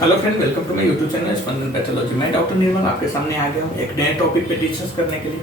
Hello friend, welcome to my YouTube channel Spandan pathology. मैं doctor Nirmal आपके सामने आ गया हूँ एक नए टॉपिक पे डिस्कस करने के लिए।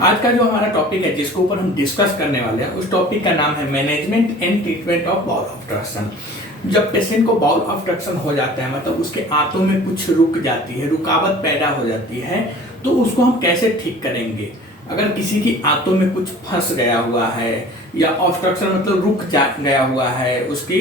आज का जो हमारा टॉपिक है जिसके ऊपर हम डिस्कस करने वाले हैं उस टॉपिक का नाम है management and treatment of bowel obstruction. जब पेशेंट को बाउल ऑब्स्ट्रक्शन हो जाता है, मतलब उसके आंतों में कुछ रुक जाती है, रुकावट पैदा हो जाती है, तो उसको हम कैसे ठीक करेंगे। अगर किसी की आंतों में कुछ फंस गया हुआ है या ऑब्स्ट्रक्शन मतलब रुक गया हुआ है, उसकी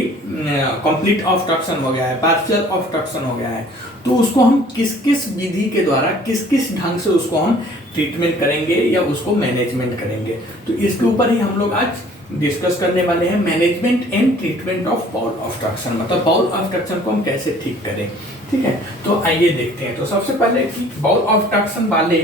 कंप्लीट ऑब्स्ट्रक्शन हो गया है, पार्शियल ऑब्स्ट्रक्शन हो गया है, तो उसको हम किस किस विधि के द्वारा किस किस ढंग से उसको हम ट्रीटमेंट करेंगे या उसको मैनेजमेंट करेंगे, तो इसके ऊपर ही हम लोग आज डिस्कस करने वाले हैं। Management and treatment of bowel obstruction, मतलब बाउल ऑब्स्ट्रक्शन को हम कैसे ठीक करें। ठीक है, तो आइए देखते हैं। तो सबसे पहले कि बाउल ऑब्स्ट्रक्शन वाले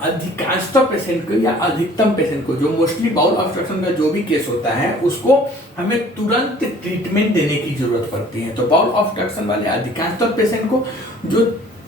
अधिकांशतः पेशेंट को या अधिकतम पेशेंट को, जो मोस्टली बाउल ऑब्स्ट्रक्शन का जो भी केस होता है, उसको हमें तुरंत ट्रीटमेंट देने की जरूरत पड़ती है। तो बाउल ऑब्स्ट्रक्शन वाले अधिकांशतः पेशेंट को जो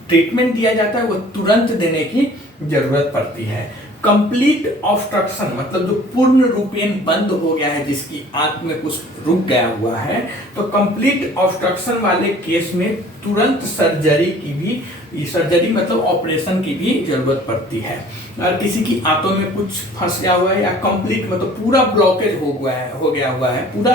ट्रीटमेंट दिया जाता है वो तुरंत देने की जरूरत पड़ती है। कंप्लीट ऑब्स्ट्रक्शन मतलब जो पूर्ण रूपेण बंद हो गया है, जिसकी आंत में कुछ रुक गया हुआ है, तो कंप्लीट ऑब्स्ट्रक्शन वाले केस में तुरंत सर्जरी मतलब ऑपरेशन की भी जरूरत पड़ती है। अगर किसी की आंतों में कुछ फंस गया हुआ है या कंप्लीट मतलब पूरा ब्लॉकेज हो गया हुआ है, पूरा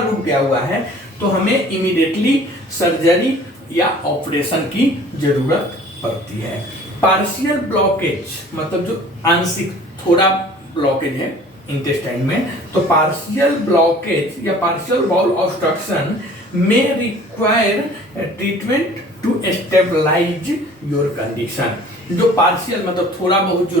रुक गया हुआ है, तो हमें इमीडिएटली सर्जरी या ऑपरेशन की जरूरत पड़ती है। पार्शियल ब्लॉकेज मतलब जो आंशिक थोड़ा ब्लॉकेज है इंटेस्टाइन में, तो पार्शियल ब्लॉकेज या पार्शियल बाउल ऑब्स्ट्रक्शन में require treatment to stabilize your condition. जो पार्शियल मतलब थोड़ा बहुत जो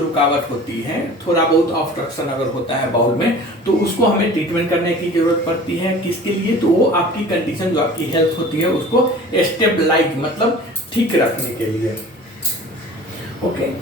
रुकावट होती है, थोड़ा बहुत ऑब्स्ट्रक्शन अगर होता है बाउल में, तो उसको हमें ट्रीटमेंट करने की जरूरत पड़ती है। किसके लिए? तो वो आपकी कंडीशन जो आपकी हेल्थ होती है उसको स्टेबलाइज मतलब ठीक रखने के लिए। Okay,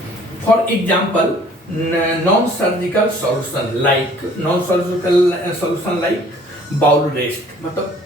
for example non surgical solution like bowel rest, मतलब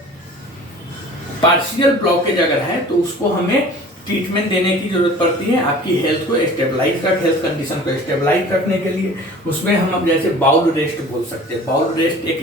पार्शियल ब्लॉकेज अगर है तो उसको हमें ट्रीटमेंट देने की जरूरत पड़ती है आपकी हेल्थ को हेल्थ कंडीशन को स्टेबलाइज रखने के लिए। उसमें हम अब जैसे बाउल रेस्ट बोल सकते हैं। बाउल रेस्ट एक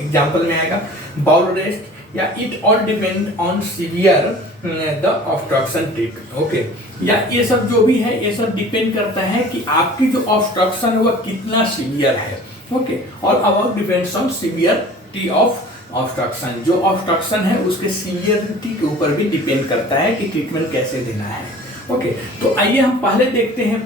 एग्जांपल में आएगा। बाउल रेस्ट या it all depend on severe the obstruction treat. Okay, या ये सब जो भी है ये सब डिपेंड करता है कि आपकी जो ऑब्स्ट्रक्शन है वह कितना सीवियर है। ओके, और about depends on severity of obstruction. जो ऑब्स्ट्रक्शन है उसके सीवियरिटी के ऊपर भी डिपेंड करता है कि ट्रीटमेंट कैसे देना है। ओके, तो आइए हम पहले देखते हैं।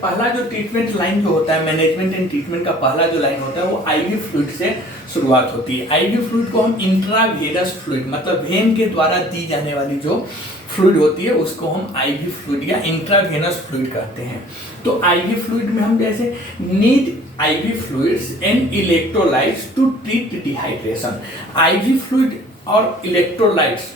पहला जो ट्रीटमेंट लाइन जो होता है, मैनेजमेंट एंड ट्रीटमेंट का पहला जो लाइन होता है वो आईवी फ्लूइड से शुरुआत होती है। आईवी फ्लूइड को हम इंट्रावेनस फ्लूइड मतलब वेन के द्वारा दी जाने वाली जो फ्लूइड होती है उसको हम आईवी फ्लूइड या इंट्रावेनस फ्लूइड कहते हैं। तो आईवी फ्लूइड में हम जैसे need IV fluids and electrolytes to treat dehydration. IV fluid और इलेक्ट्रोलाइट्स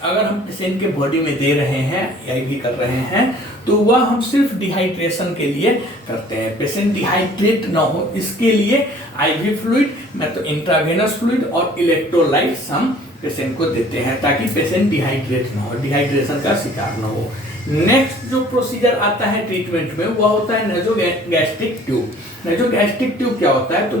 अगर हम पेशेंट के बॉडी में दे रहे हैं, आईवी कर रहे हैं, तो वह हम सिर्फ डिहाइड्रेशन के लिए करते हैं। पेशेंट डिहाइड्रेट ना हो इसके लिए आईवी फ्लूइड मतलब इंट्रावेनस फ्लूइड और इलेक्ट्रोलाइट्स हम पेशेंट को देते हैं ताकि पेशेंट डिहाइड्रेट ना हो, डिहाइड्रेशन का शिकार ना हो। नेक्स्ट जो प्रोसीजर आता है ट्रीटमेंट में वह होता है नेजोगैस्ट्रिक ट्यूब। नेजोगैस्ट्रिक ट्यूब क्या होता है? तो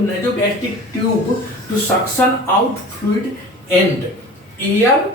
nasogastric tube to suction out fluid and air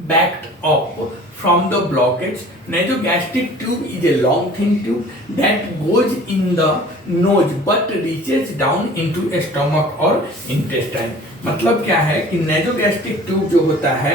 backed up from the blockage. Nasogastric tube is a long thin tube that goes in the nose but reaches down into stomach or intestine. मतलब क्या है कि nasogastric tube जो होता है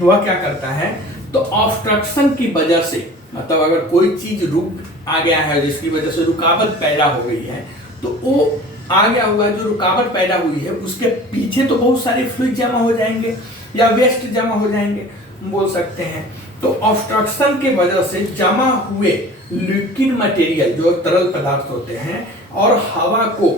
वह क्या करता है, तो ऑब्स्ट्रक्शन की वजह से मतलब अगर कोई चीज रुक आ गया है जिसकी वजह से रुकावट पैदा हो गई है, तो वो आ गया हुआ जो रुकावट पैदा हुई है उसके पीछे तो बहुत सारे फ्लूइड जमा हो जाएंगे या वेस्ट जमा हो जाएंगे बोल सकते हैं। तो ऑब्स्ट्रक्शन के वजह से जमा हुए लिक्विड मटेरियल जो तरल पदार्थ होते हैं और हवा को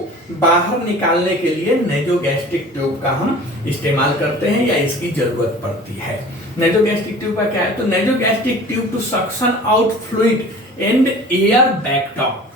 बाहर निकालने के लिए नेजोगैस्ट्रिक ट्यूब का हम इस्तेमाल करते हैं या इसकी जरूरत पड़ती है। नेजोगैस्ट्रिक ट्यूब का क्या है? तो nasogastric tube to suction out fluid and air backed up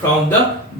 from the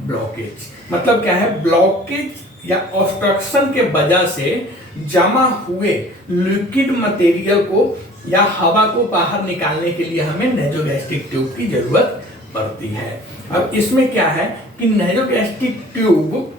blockage. मतलब क्या है? ब्लॉकेज या ऑब्स्ट्रक्शन के वजह से जमा हुए लिक्विड मटेरियल को या हवा को बाहर निकालने के लिए हमें नेजोगैस्ट्रिक ट्यूब की जरूरत पड़ती है। अब इसमें क्या है कि nasogastric tube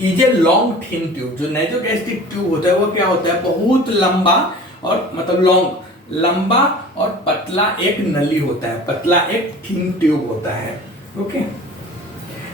is a long thin tube. जो नेजोगैस्ट्रिक ट्यूब होता है वो क्या होता है? बहुत लंबा और मतलब लंबा और पतला एक नली होता है, पतला एक थिन ट्यूब होता है। Okay,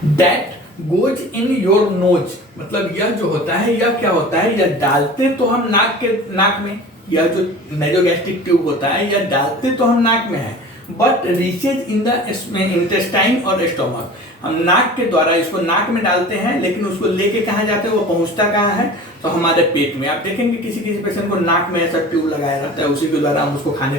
that goes in your nose, मतलब यह जो होता है यह क्या होता है, यह डालते तो हम नाक में, यह जो नेजोगैस्ट्रिक ट्यूब होता है यह डालते तो हम नाक में है, but reaches in the intestine और स्टोमक, हम नाक के द्वारा इसको नाक में डालते हैं, लेकिन उसको लेके कहाँ जाते हैं, वो पहुंचता कहाँ है, तो हमारे पेट में। आप देखेंगे किसी किसी पेशेंट को नाक में ऐसा ट्यूब लगाया रहता है, उसी के द्वारा हम उसको खाने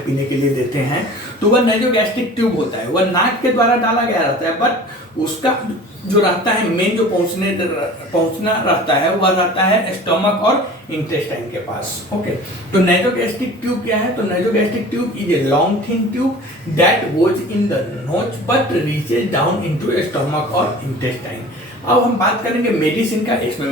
पीने के लिए देते हैं, तो वह नेजोगैस्ट्रिक ट्यूब होता है, वह नाक के द्वारा डाला गया रहता है, बट उसका जो रहता है मेन जो पहुंचना रहता है वह रहता है स्टोमक और इंटेस्टाइन के पास। ओके, तो नेजोगैस्ट्रिक ट्यूब क्या है, तो nasogastric tube is a long thin tube that goes in the nose but reaches down into stomach और इंटेस्टाइन। अब हम बात करेंगे मेडिसिन का, इसमें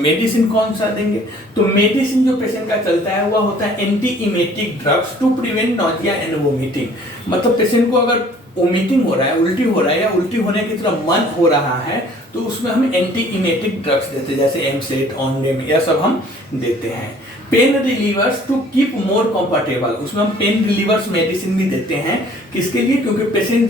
मेडिसिन कौन सा देंगे, तो मेडिसिन जो पेशेंट का चलता है वह होता है anti emetic drugs to prevent nausea and vomiting, मतलब पेशेंट को अगर वोमिटिंग हो रहा है, उल्टी हो रहा है या उल्टी होने की तरफ मन हो रहा है, तो उसमें हम एंटी इमेटिक ड्रग्स देते हैं, जैसे एमसेट, ऑनडेम, यह सब हम देते हैं। Pain relievers to keep more comfortable, उसमें हम पेन रिलीवर्स मेडिसिन भी देते हैं, किसके लिए, क्योंकि पेशेंट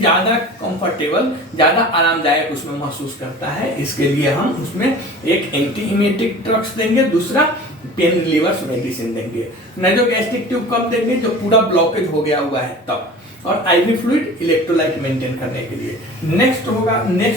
ज्यादा कंफर्टेबल, ज्यादा आरामदायक उसमें महसूस करता है, इसके लिए हम उसमें एक एंटी इमेटिक ड्रग्स देंगे, दूसरा पेन रिलीवर्स मेडिसिन देंगे। नेजोगैस्ट्रिक ट्यूब कब देंगे, जो पूरा ब्लॉकेज हो गया हुआ है तब, और आईवी फ्लूइड इलेक्ट्रोलाइट मेंटेन करने के लिए। नेक्स्ट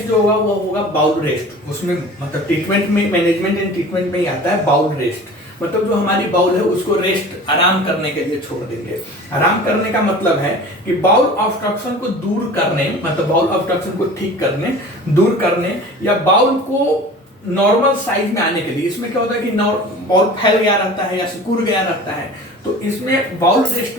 जो होगा वो होगा बाउल रेस्ट, उसमें मतलब ट्रीटमेंट में, मैनेजमेंट एंड ट्रीटमेंट में ही आता है बाउल रेस्ट, मतलब जो हमारी बाउल है उसको रेस्ट, आराम करने के लिए छोड़ देंगे। आराम करने का मतलब है कि बाउल ऑब्स्ट्रक्शन को दूर करने, मतलब बाउल ऑब्स्ट्रक्शन को ठीक करने, दूर करने, या बाउल को नॉर्मल साइज में आने के लिए। इसमें क्या होता है कि बाउल फैल गया रहता है या सिकुड़ गया रहता है, तो इसमें बाउल रेस्ट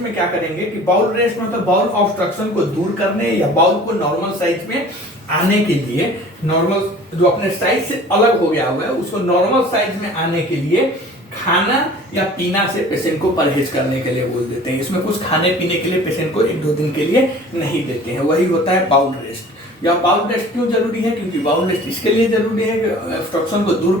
में क्या करेंगे कि बाउल रेस्ट मतलब बाउल ऑब्स्ट्रक्शन को दूर करने या बाउल को नॉर्मल साइज में आने के लिए, नॉर्मल जो अपने साइज से अलग हो गया हुआ है उसको नॉर्मल साइज में आने के लिए खाना या पीना से पेशेंट को परहेज करने के लिए बोल देते हैं। इसमें कुछ खाने पीने के लिए पेशेंट को 1-2 दिन के लिए नहीं देते हैं, वही होता है बाउल रेस्ट। या बाउल रेस्ट क्यों जरूरी है, क्योंकि बाउल रेस्ट इसके लिए जरूरी है कि ऑब्स्ट्रक्शन को दूर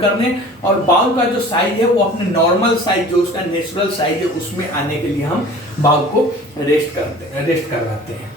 करने, और बाउल का जो साइज है वो अपने नॉर्मल साइज, जो उसका नेचुरल साइज है उसमें आने के लिए हम बाउल को रेस्ट करवाते हैं।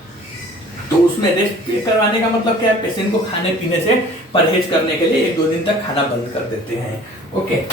तो उसमें रेस्ट करवाने का मतलब क्या है, पेशेंट को खाने पीने से परहेज करने के लिए 1-2 दिन तक खाना बंद कर देते हैं। ओके,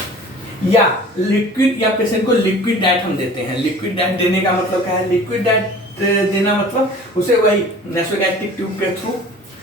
या लिक्विड, या पेशेंट को लिक्विड डाइट हम देते हैं। लिक्विड डाइट देने का मतलब क्या है, लिक्विड डाइट देना मतलब उसे वही नेसोगैस्ट्रिक ट्यूब के थ्रू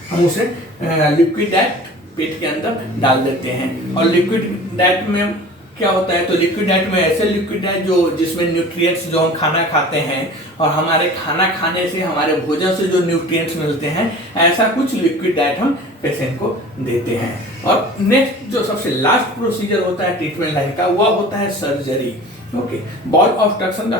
हम उसे लिक्विड डाइट पेट के अंदर डाल देते हैं। और लिक्विड डाइट में क्या होता है, तो लिक्विड डाइट में ऐसे लिक्विड डाइट जो जिसमें न्यूट्रिएंट्स, जो हम खाना खाते हैं और हमारे खाना खाने से, हमारे भोजन से जो न्यूट्रिएंट्स मिलते हैं, ऐसा कुछ लिक्विड डाइट हम पेशेंट को देते हैं। और नेक्स्ट जो सबसे लास्ट प्रोसीजर होता है ट्रीटमेंट लाइन का, वह होता है सर्जरी। ओके, बाउल ऑब्स्ट्रक्शन का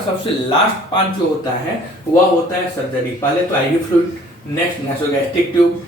सबसे लास्ट पार्ट जो होता है वह होता है सर्जरी। पहले तो IV fluid, next nasogastric tube,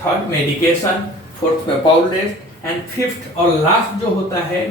third medication, fourth में बाउल रेस्ट, एंड फिफ्थ और लास्ट जो होता है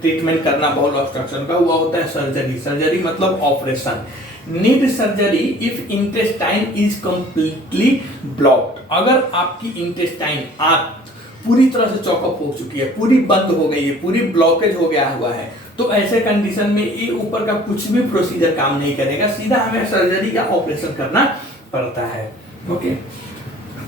ट्रीटमेंट करना बाउल ऑब्स्ट्रक्शन का, वो होता है सर्जरी। सर्जरी मतलब operation. Need surgery if intestine is completely blocked, अगर आपकी इंटेस्टाइन आंत पूरी तरह से चौकअप हो चुकी है, पूरी बंद हो गई है, पूरी ब्लॉकेज हो गया हुआ है, तो ऐसे कंडीशन में ये ऊपर का कुछ भी प्रोसीजर काम नहीं करेगा, सीधा हमें सर्जरी या ऑपरेशन करना पड़ता है। Okay,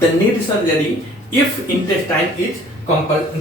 the need surgery if intestine is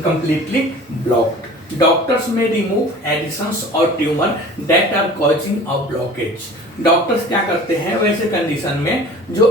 completely blocked. Doctors may remove adhesions or tumor that are causing a blockage. Doctors क्या करते हैं वैसे कंडीशन में जो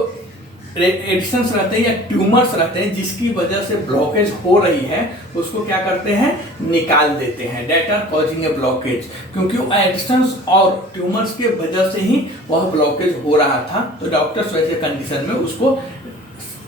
एडिशंस रहते हैं या ट्यूमर्स रहते हैं जिसकी वजह से ब्लॉकेज हो रही है, उसको क्या करते हैं, निकाल देते हैं। That are causing a blockage, क्योंकि एडिशंस और ट्यूमर्स के वजह से ही वह ब्लॉकेज हो रहा था, तो डॉक्टर्स वैसे कंडीशन में उसको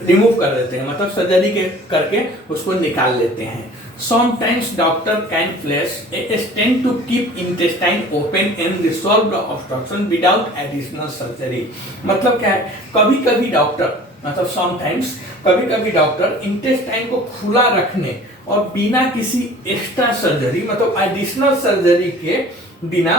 रिमूव कर देते हैं, मतलब सर्जरी करके उसको निकाल लेते हैं। Sometimes doctor can place a stent to keep intestine open and resolve the obstruction without additional surgery. मतलब क्या है, कभी कभी डॉक्टर, मतलब समटाइम्स कभी कभी डॉक्टर इंटेस्टाइन को खुला रखने और बिना किसी एक्स्ट्रा सर्जरी, मतलब एडिशनल सर्जरी के बिना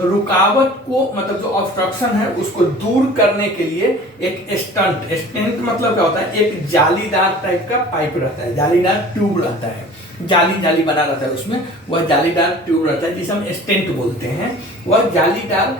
रुकावट को, मतलब जो ऑब्स्ट्रक्शन है उसको दूर करने के लिए एक स्टेंट मतलब क्या होता है, एक जालीदार टाइप का पाइप रहता है, जालीदार ट्यूब रहता है, जाली बना रहता है उसमें, वह जालीदार ट्यूब रहता है जिसे हम स्टेंट बोलते हैं। वह जालीदार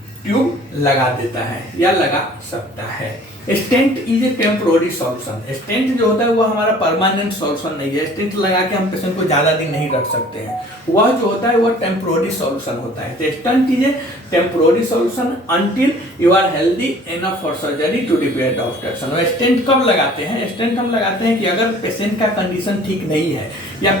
ट्यूब लगा देता है या लगा सकता है। Stent is a temporary solution. Stent जो होता है वो हमारा परमानेंट सॉल्यूशन नहीं है। स्टेंट लगा के हम पेशेंट को ज्यादा दिन नहीं रख सकते हैं, वह जो होता है वह टेम्पोररी सॉल्यूशन होता है। तो stent is a temporary solution until you are healthy enough for surgery to repair the obstruction. और स्टेंट कब लगाते हैं? स्टेंट हम लगाते हैं कि अगर पेशेंट का कंडीशन ठीक नहीं है या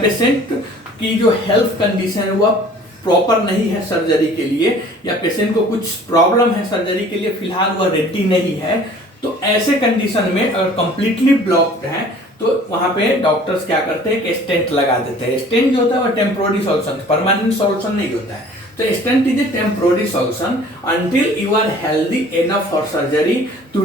पेशेंट की जो हेल्थ कंडीशन है वह प्रॉपर नहीं है सर्जरी के लिए, या पेशेंट को कुछ प्रॉब्लम है सर्जरी के लिए, फिलहाल वह रेडी नहीं है, तो ऐसे कंडीशन में अगर कंप्लीटली ब्लॉक्ड है तो वहां पे डॉक्टर्स क्या करते हैं कि स्टेंट लगा देते हैं। स्टेंट जो होता है वो टेम्पोररी सॉल्यूशन, परमानेंट सॉल्यूशन नहीं होता है। तो stent is a temporary solution until you are healthy enough for surgery to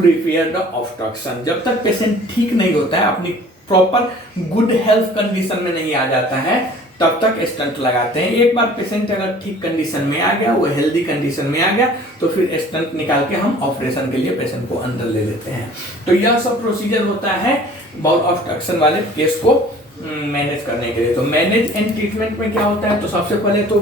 repair the obstruction. जब तक पेशेंट ठीक नहीं होता है, अपनी प्रॉपर गुड हेल्थ कंडीशन में नहीं आ जाता है, तब तक स्टंट लगाते हैं। एक बार पेशेंट अगर ठीक कंडीशन में आ गया, वो हेल्दी कंडीशन में आ गया, तो फिर स्टंट निकाल के हम ऑपरेशन के लिए पेशेंट को अंदर ले लेते हैं। तो यह सब प्रोसीजर होता है बाउल ऑब्स्ट्रक्शन वाले केस को मैनेज करने के लिए। तो मैनेज एंड ट्रीटमेंट में क्या होता है? तो सबसे पहले तो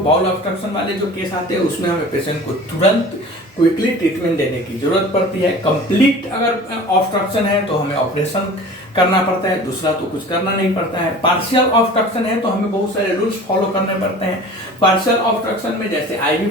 बाउल ऑब्स्ट्रक्शन वाले जो केस आते हैं उसमें हमें पेशेंट को तुरंत क्विकली ट्रीटमेंट देने की जरूरत पड़ती है। कंप्लीट अगर ऑब्स्ट्रक्शन है तो हमें ऑपरेशन करना पड़ता है, दूसरा तो कुछ करना नहीं पड़ता है। पार्शियल ऑब्स्ट्रक्शन है तो हमें बहुत सारे रूल्स फॉलो करने पड़ते हैं। पार्शियल ऑब्स्ट्रक्शन में जैसे आईवी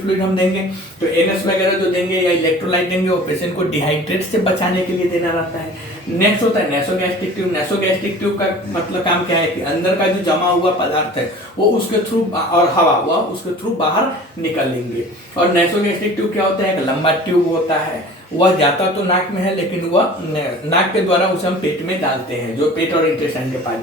फ्लूइड हम देंगे, तो एनएस वगैरह जो देंगे या इलेक्ट्रोलाइट देंगे वो पेशेंट को डिहाइड्रेट से बचाने के लिए देना रहता है। नेक्स्ट होता है नेसोगैस्ट्रिक ट्यूब। नेसोगैस्ट्रिक ट्यूब का मतलब काम क्या है कि अंदर का जो जमा हुआ पदार्थ है वो उसके थ्रू, और हवा हुआ उसके थ्रू बाहर निकलेंगे। और नेसोगैस्ट्रिक ट्यूब क्या होता है? एक लंबा ट्यूब होता है, वह जाता तो नाक में है लेकिन वह नाक के द्वारा उसे हम पेट में डालते हैं, जो पेट और इंटेस्टाइन के पास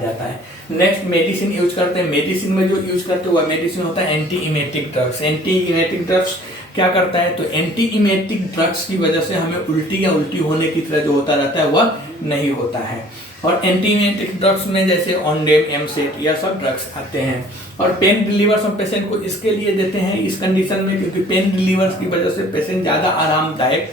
जाता है। नेक्स्ट मेडिसिन यूज करते हैं। मेडिसिन में जो यूज करते हैं वह मेडिसिन होता है anti emetic drugs. Anti emetic drugs क्या करता है? तो एंटी इमेटिक ड्रग्स की वजह से हमें उल्टी या उल्टी होने की तरह जो होता रहता है वह नहीं होता है। और एंटी इमेटिक ड्रग्स में जैसे ऑनडेम, एमसेट, यह सब ड्रग्स आते हैं। और पेन रिलीवर्स हम पेशेंट को इसके लिए देते हैं इस कंडीशन में क्योंकि पेन रिलीवर्स की वजह से पेशेंट ज़्यादा आरामदायक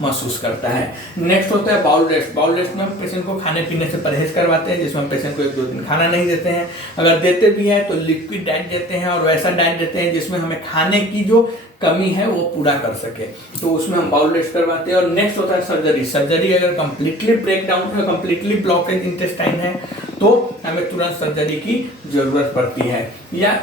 महसूस करता है। नेक्स्ट होता है बाउल रेस्ट। बाउल रेस्ट में हम पेशेंट को खाने पीने से परहेज करवाते हैं, जिसमें हम पेशेंट को 1-2 दिन खाना नहीं देते हैं। अगर देते भी हैं तो लिक्विड डाइट देते हैं और वैसा डाइट देते हैं जिसमें हमें खाने की जो कमी है वो पूरा कर सके, तो उसमें हम बाउल रेस्ट करवाते हैं। और नेक्स्ट होता है सर्जरी। सर्जरी अगर कंप्लीटली ब्रेक डाउन है, कंप्लीटली ब्लॉकेज इंटेस्टाइन है, तो हमें तुरंत सर्जरी की जरूरत पड़ती है। या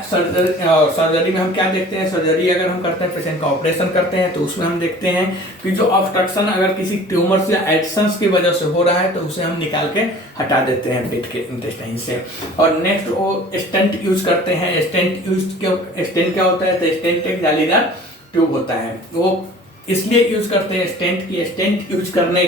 सर्जरी में हम क्या देखते हैं? सर्जरी अगर हम करते हैं, पेशेंट का ऑपरेशन करते हैं, तो उसमें हम देखते हैं कि जो ऑब्स्ट्रक्शन अगर किसी ट्यूमर्स या एडिशंस की वजह से हो रहा है तो उसे हम निकाल के हटा देते हैं पेट के इंटेस्टाइन से। और नेक्स्ट वो स्टेंट यूज करते हैं। स्टेंट क्या होता है? तो स्टेंट एक जालीदार ट्यूब होता है, वो इसलिए यूज करते हैं स्टेंट यूज करने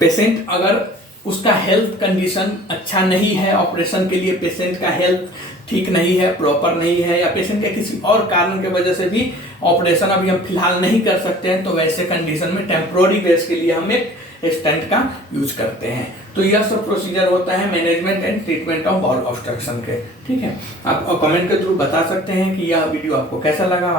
पेशेंट अगर उसका हेल्थ कंडीशन अच्छा नहीं है, ऑपरेशन के लिए पेशेंट का हेल्थ ठीक नहीं है, प्रॉपर नहीं है, या पेशेंट के किसी और कारण के वजह से भी ऑपरेशन अभी हम फिलहाल नहीं कर सकते हैं, तो वैसे कंडीशन में टेम्पोररी बेस के लिए हम एक स्टेंट का यूज करते हैं। तो यह सब प्रोसीजर होता है management and treatment of bowel obstruction के। ठीक है, आप कमेंट के थ्रू बता सकते हैं कि यह वीडियो आपको कैसा लगा।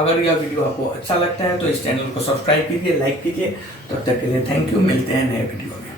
अगर यह वीडियो आपको अच्छा लगता है तो इस चैनल को सब्सक्राइब कीजिए, लाइक कीजिए। तब तक के लिए थैंक यू, मिलते हैं नए वीडियो में।